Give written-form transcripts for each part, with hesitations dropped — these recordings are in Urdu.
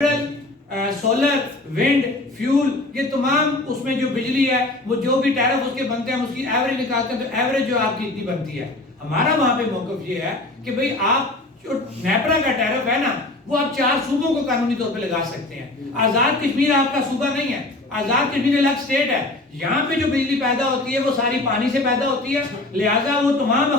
سولر، ونڈ، فیول، یہ تمام اس میں جو بجلی ہے وہ جو بھی ٹیرف اس کے بنتے ہیں ہم اس کی ایوریج نکالتے ہیں تو ایوریج جو آپ کی اتنی بنتی ہے. ہمارا وہاں پہ موقف یہ ہے کہ بھئی آپ جو نیپرا کا ٹیرف ہے نا وہ آپ 4 صوبوں کو قانونی طور پہ لگا سکتے ہیں. آزاد کشمیر آپ کا صوبہ نہیں ہے، آزاد کشمیر الگ سٹیٹ ہے. یہاں پہ جو بجلی پیدا ہوتی ہے وہ ساری پانی سے پیدا ہوتی ہے، لہٰذا وہ تمام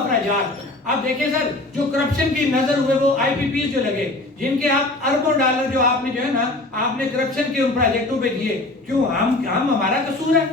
اخراجات آپ دیکھیں سر جو کرپشن کی نظر ہوئے وہ آئی پی پیز جو لگے جن کے آپ اربوں ڈالر جو آپ نے جو ہے نا آپ نے کرپشن کے ان پروجیکٹوں پہ دیے، کیوں ہمارا قصور ہے؟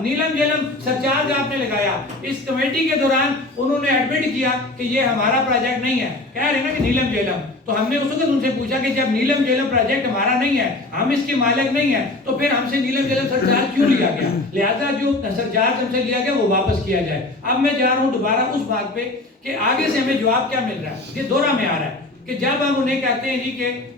نیلم جیلم سرچارج آپ نے لگایا، اس کمیٹی کے دوران انہوں نے ایڈمٹ کیا کہ یہ ہمارا پروجیکٹ نہیں ہے، کہہ رہے ہیں نا کہ نیلم جیلم. تو ہم نے اس وقت ان سے پوچھا کہ جب نیلم جیلم پروجیکٹ ہمارا نہیں ہے، ہم اس کے مالک نہیں ہیں، تو پھر ہم سے نیلم جیلم سرچارج کیوں لیا گیا؟ لہذا جو سرچارج ہم سے لیا گیا وہ واپس کیا جائے. اب میں جا رہا ہوں دوبارہ اس بات پہ کہ آگے سے ہمیں جواب کیا مل رہا ہے. یہ دورہ میں آ رہا ہے کہ جب ہم انہیں کہتے ہیں جی کہ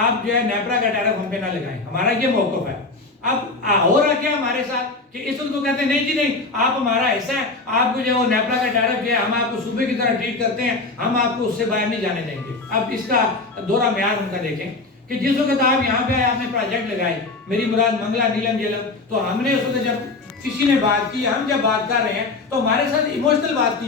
آپ جو ہے نیپرا کا ٹیرف ہم پہ نہ لگائیں، ہمارا یہ موقف ہے. اب ہو رہا کیا ہمارے ساتھ کہ اس وقت کو کہتے ہیں نہیں جی نہیں آپ ہمارا ایسا ہے، آپ کو جو ہے وہ نیپرا کا ٹیرف جو ہے ہم آپ کو صوبے کی طرح ٹریٹ کرتے ہیں، ہم آپ کو اس سے باہر نہیں جانے دیں گے. اب اس کا دورہ معیار ان کا دیکھیں کہ جس وقت آپ یہاں پہ آپ نے پروجیکٹ لگائے، میری مراد منگلا نیلم جیلم، تو ہم نے اس وقت جب کسی نے بات کی، ہم جب بات کر رہے ہیں تو ہمارے ساتھ ایموشنل بات کی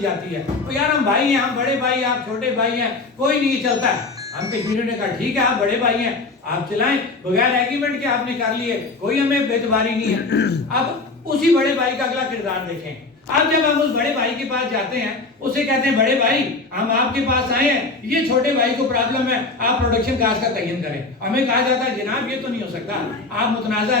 جاتی ہے. تو یار ہم بھائی ہیں، ہم بڑے بھائی، آپ چھوٹے بھائی ہیں، کوئی نہیں چلتا ہے. ہم کشمیریوں نے کہا ٹھیک ہے آپ بڑے بھائی ہیں آپ چلائیں، بغیر ایگریمنٹ کے آپ نے کر لیے، کوئی ہمیں اعتباری نہیں ہے. اب اسی بڑے بھائی کا اگلا کردار دیکھیں. اب جب ہم اس بڑے بھائی کے پاس جاتے ہیں اسے کہتے ہیں بڑے بھائی ہم آپ کے پاس آئے ہیں، یہ چھوٹے بھائی کو پرابلم ہے، آپ پروڈکشن کاسٹ کا تعین کریں. ہمیں کہا جاتا ہے جناب یہ تو نہیں ہو سکتا، آپ متنازع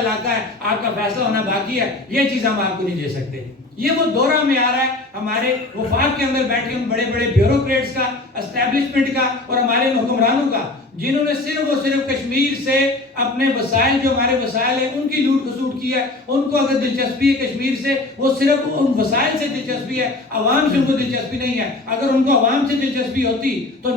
علاقہ ہے، آپ کا فیصلہ ہونا باقی ہے، یہ چیز ہم آپ کو نہیں دے سکتے. یہ وہ دورہ میں آ رہا ہے ہمارے وفاق کے اندر بیٹھے ان بڑے بڑے بیوروکریٹس کا، اسٹیبلشمنٹ کا اور ہمارے حکمرانوں کا، جنہوں نے صرف اور صرف کشمیر سے اپنے وسائل جو ہمارے وسائل ہیں ان کی لوٹ کھسوٹ کی ہے. ان کو اگر دلچسپی ہے کشمیر سے وہ صرف ان وسائل سے دلچسپی ہے، عوام سے ان کو دلچسپی نہیں ہے. اگر ان کو عوام سے دلچسپی ہوتی تو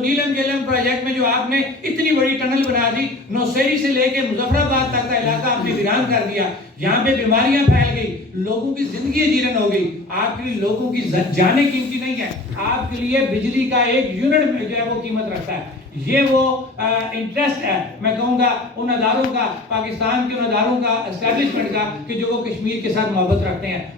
نیلم جیلم پروجیکٹ میں جو آپ نے اتنی بڑی ٹنل بنا دی، نوسیری سے لے کے مظفر آباد تک کا علاقہ آپ نے ویران کر دیا، یہاں پہ بیماریاں پھیل گئی، لوگوں کی زندگی جیرن ہو گئی. آپ کے لیے لوگوں کی جانیں قیمتی نہیں ہے، آپ کے لیے بجلی کا ایک یونٹ جو ہے وہ قیمت رکھتا ہے. یہ وہ انٹرسٹ ہے میں کہوں گا ان اداروں کا، پاکستان کے ان اداروں کا، اسٹیبلشمنٹ کا کہ جو وہ کشمیر کے ساتھ محبت رکھتے ہیں.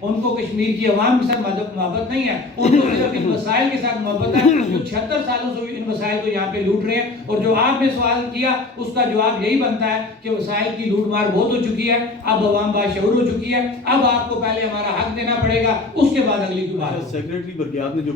ان کو کشمیر کی عوام کے ساتھ محبت نہیں ہے، ان کو صرف ان وسائل کے ساتھ محبت ہے جو 76 سالوں سے ان وسائل کو یہاں پہ لوٹ رہے ہیں. اور جو آپ نے سوال کیا اس کا جواب یہی بنتا ہے کہ وسائل کی لوٹ مار بہت ہو چکی ہے، اب عوام باشعور ہو چکی ہے. اب آپ کو پہلے ہمارا حق دینا پڑے گا، اس کے بعد اگلی کی بات. سیکریٹری بلکہ آپ نے جو